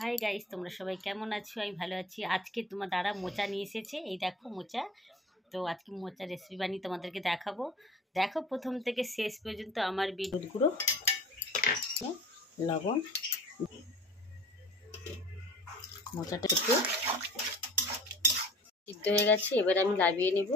Hi guys, তোমরা সবাই কেমন আছো? আমি ভালো আছি। আজকে তোমার দাদা মোচা নিয়ে এসেছে। এই দেখো মোচা। তো আজকে মোচা রেসিপি বানিয়ে তোমাদেরকে দেখাবো। দেখো প্রথম থেকে শেষ পর্যন্ত আমার বিদ্যুৎ গুঁড়ো, লবণ, মোচাটা একটু সিদ্ধ হয়ে গেছে। এবার আমি লাভিয়ে নেব।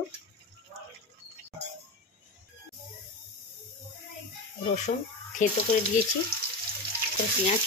রসুন থেতো করে দিয়েছি, পেঁয়াজ,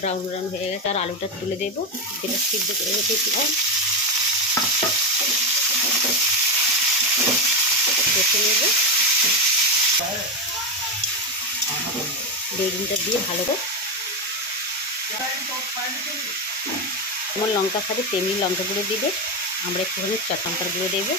ব্রাউন ব্রাউন হয়ে গেছে। আর আলুটা তুলে দেবো, যেটা সিদ্ধ করে রেখেছিলাম। কষে নেব। বেগুনটা দিয়ে ভালো করে, যেমন লঙ্কা খাবে তেমনি লঙ্কা গুঁড়ো দিবে। আমরা একটুখানি লঙ্কার গুঁড়ো দেবো,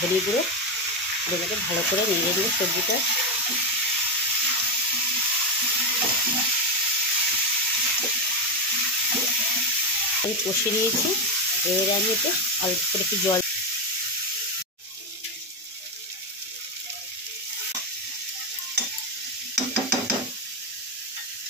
ধনে গুঁড়ো দেবে। ভালো করে নেড়ে দিয়ে সবজিটা আমি কষে নিয়েছি। এবারে আমি এতে অল্প করে একটু জল,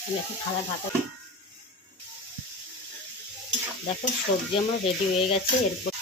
আমি একটু থালা ঢাকা। দেখো সবজি আমার রেডি হয়ে গেছে। এরপর